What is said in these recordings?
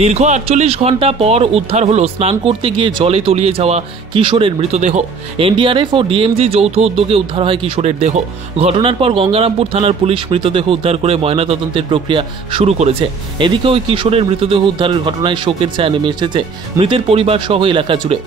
দীর্ঘ 48 ঘন্টা পর উদ্ধার হলো স্নান করতে গিয়ে জলে তলিয়ে যাওয়া কিশোরের মৃতদেহ। এনডিআরএফ ও ডিএমজি যৌথ উদ্যোগে উদ্ধার হয় কিশোরের দেহ। ঘটনার পর গঙ্গারামপুর থানার পুলিশ মৃতদেহ উদ্ধার করে ময়নাতদন্তের প্রক্রিয়া শুরু করেছে। এদিকে ওই কিশোরের মৃতদেহ উদ্ধারের ঘটনায় শোকের ছায়া নেমে এসেছে মৃতের পরিবার সহ এলাকা জুড়ে।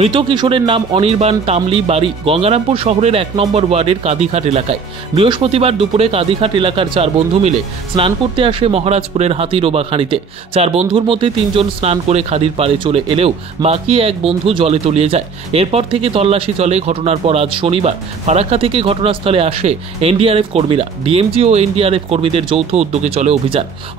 মৃত কিশোরের নাম অনির্বাণ তামলি, বাড়ি গঙ্গারামপুর শহরের 1 নম্বর ওয়ার্ডের কাদিঘাট এলাকায়। বৃহস্পতিবার দুপুরে কাদিঘাট এলাকার 4 বন্ধু মিলে স্নান করতে আসে মহারাজপুরের হাতিরোবা খাঁড়িতে। 4 বন্ধুর মধ্যে 3 জন স্নান করে খাদির পাড়ে চলে এলেও বাকি 1 বন্ধু জলে তলিয়ে যায়। এরপর থেকে তল্লাশি চলে। ঘটনার পর আজ শনিবার ফারাক্কা থেকে ঘটনাস্থলে আসে এনডিআরএফ কর্মীরা। ডিএমজি ও এনডিআরএফ কর্মীদের যৌথ উদ্যোগে চলে অভিযান।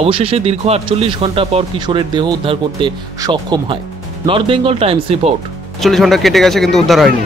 অবশেষে দীর্ঘ 48 ঘন্টা পর কিশোরের দেহ উদ্ধার করতে সক্ষম হয়। North Bengal Times report. 48 ঘন্টা কেটে গেছে কিন্তু উদ্ধার হয়নি।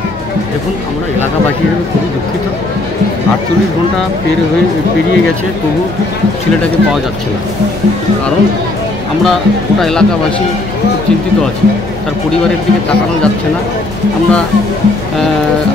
দেখুন, আমরা এলাকাবাসী হিসেবে খুবই দুঃখিত। 48 ঘন্টা পেরিয়ে গেছে, তবু ছেলেটাকে পাওয়া যাচ্ছে না। কারণ আমরা গোটা এলাকাবাসী খুব চিন্তিত আছি, তার পরিবারের দিকে তাকানো যাচ্ছে না। আমরা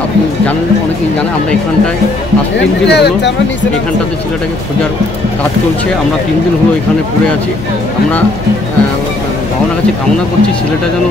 আপনি জানেন, অনেকেই জানে, আমরা এখানটায় আজ 3 দিন হলো এখানটাতে ছেলেটাকে খোঁজার কাজ চলছে। আমরা 3 দিন হলো এখানে পড়ে আছি। আমরা ভগবানের কাছে কামনা করছি ছেলেটা যেন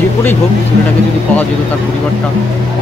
যে করেই হোক ছেলেটাকে যদি পাওয়া যেত, তার পরিবারটা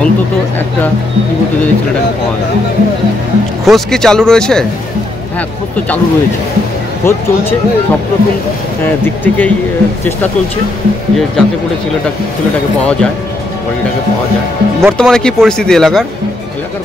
অন্তত একটা কী বলতে যদি ছেলেটাকে পাওয়া যায়। খোঁজ কি চালু রয়েছে? হ্যাঁ, খোঁজ তো চালু রয়েছে, খোঁজ চলছে। সব রকম দিক থেকেই চেষ্টা চলছে যে যাতে করে ছেলেটাকে পাওয়া যায়, বডিটাকে পাওয়া যায়। বর্তমানে কি পরিস্থিতি এলাকার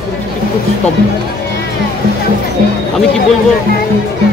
পরিস্থিতি খুব স্তব্ধ। আমি কি বলবো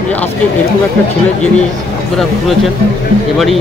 যে আজকে এরকম একটা ছেলে, যিনি আপনারা শুনেছেন এবারই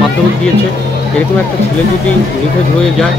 মাধ্যমিক দিয়েছে, এরকম একটা ছেলে যদি নিখোঁজ হয়ে যায়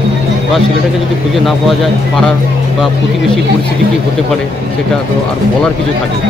বা ছেলেটাকে যদি খুঁজে না পাওয়া যায়, পাড়ার বা প্রতিবেশী পরিস্থিতি কী হতে পারে সেটা তো আর বলার কিছু থাকে না।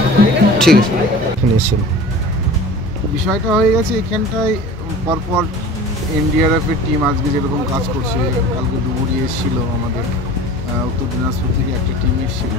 ঠিক আছে, বিষয়টা হয়ে গেছে এখানটায় পরপর এনডিআরএফের টিম আজকে যেরকম কাজ করছে, কালকে দুপুরে এসেছিল আমাদের উত্তর দিনাজপুর থেকে একটা টিম এসেছিল।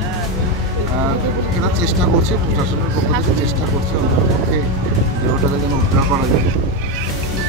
এরা চেষ্টা করছে, প্রশাসনের পক্ষ থেকে চেষ্টা করছে অন্ততপক্ষে দেহটাকে যেন উদ্ধার করা যায়।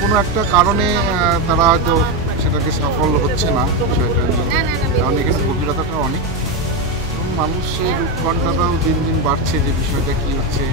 কোনো একটা কারণে তারা হয়তো সেটাকে সফল হচ্ছে না বিষয়টা নিয়ে, কারণ এখানে গভীরতাটা অনেক। এবং মানুষের উৎকণ্ঠাটাও দিন দিন বাড়ছে যে বিষয়টা কী হচ্ছে।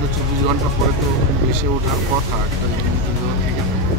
24 ঘন্টা পরে তো বেশি ওঠার কথা, একটা মৃতদেহ থেকে থাকে,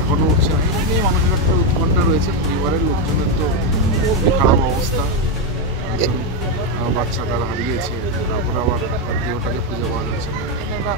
এখনও উঠছে না। এটা নিয়ে মানুষের একটা উৎকণ্ঠা রয়েছে। পরিবারের লোকজনের তো খুবই খারাপ অবস্থা। বাচ্চা তারা হারিয়েছে, তারপরে আবার দেহটাকে খুঁজে পাওয়া যাচ্ছে না।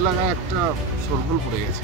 এলাকায় একটা শোরগোল পড়ে গেছে।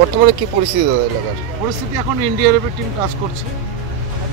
বর্তমানে কি পরিস্থিতি এলাকার? পরিস্থিতি এখন এনডিআরএফের টিম কাজ করছে,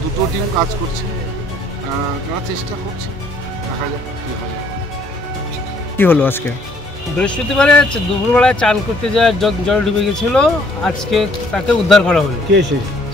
2টো টিম কাজ করছে, তারা চেষ্টা করছে, দেখা যাক কী হয়। কি হলো আজকে? বৃহস্পতিবারে দুপুরবেলায় চান করতে যায়, জল ডুবে গেছিল। আজকে তাকে উদ্ধার করা হলো। কে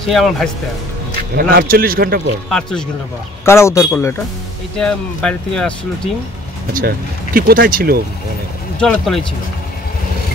সে আমার ভাইস্তা। 48 ঘন্টা পর? 48 ঘন্টা পর। কারা উদ্ধার করলো এটা? এটা বাইরে থেকে আসছিল টিম। আচ্ছা, কি কোথায় ছিল? জলের তলায় ছিল,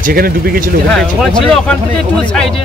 যেখানে ডুবে গেছিল ওখানে ছিল। ওখান থেকে একটু সাইডে।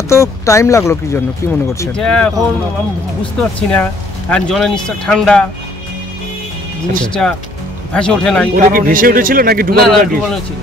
এত টাইম লাগলো কি জন্য, কি মনে করছেন? এটা এখন আমি বুঝতে পারছি না। আর জলের নিচটা ঠান্ডা, জিনিসটা ভেসে ওঠে না। ওটা কি ভেসে উঠেছিল নাকি ডুবারুরা গিয়েছিল?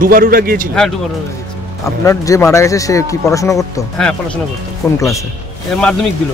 ডুবারুরা গিয়েছিল? হ্যাঁ, ডুবারুরা গিয়েছিল। আপনার যে মারা গেছে সে কি পড়াশোনা করতো? হ্যাঁ, পড়াশোনা করতো। কোন ক্লাসে? এর মাধ্যমিক দিল।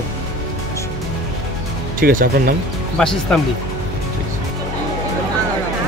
ঠিক আছে, আপনার নাম? বাসিস তামলি।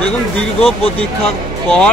দেখুন, দীর্ঘ প্রতীক্ষার পর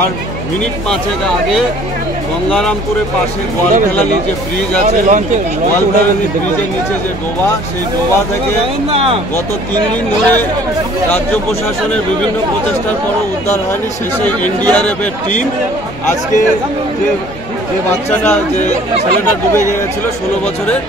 আর মিনিট 5 আগে গঙ্গারামপুরের পাশে গোয়ালফেলানি যে ব্রিজ আছে, গোয়ালফেলানি ব্রিজের নিচে যে ডোবা, সেই ডোবা থেকে গত 3 দিন ধরে রাজ্য প্রশাসনের বিভিন্ন প্রচেষ্টার পরও উদ্ধার হয়নি। শেষে এনডিআরএফের টিম আজকে যে বাচ্চাটা, যে ছেলেটা ডুবে গিয়েছিল 16 বছরের,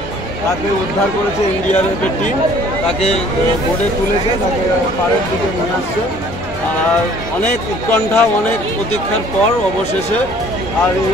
তাকে উদ্ধার করেছে এনডিআরএফের টিম। তাকে বোটে তুলেছে, তাকে পাড়ের দিকে নিয়ে আসছে। আর অনেক উৎকণ্ঠা, অনেক প্রতীক্ষার পর অবশেষে আর এই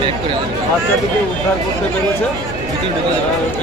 বাচ্চাটিকে উদ্ধার করতে পেরেছে।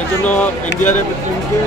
এর জন্য এনডিআরএফের টিমকে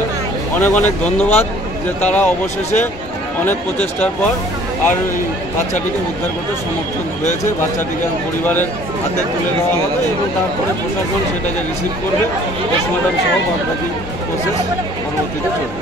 অনেক অনেক ধন্যবাদ যে তারা অবশেষে অনেক প্রচেষ্টার পর আর এই বাচ্চাটিকে উদ্ধার করতে সমর্থন হয়েছে। বাচ্চাটিকে পরিবারের হাতে তুলে দেওয়া হবে এবং তারপরে প্রশাসন সেটাকে রিসিভ করবে। পোস্টমর্টম সহ বাকি প্রসেস পরবর্তীতে চলবে।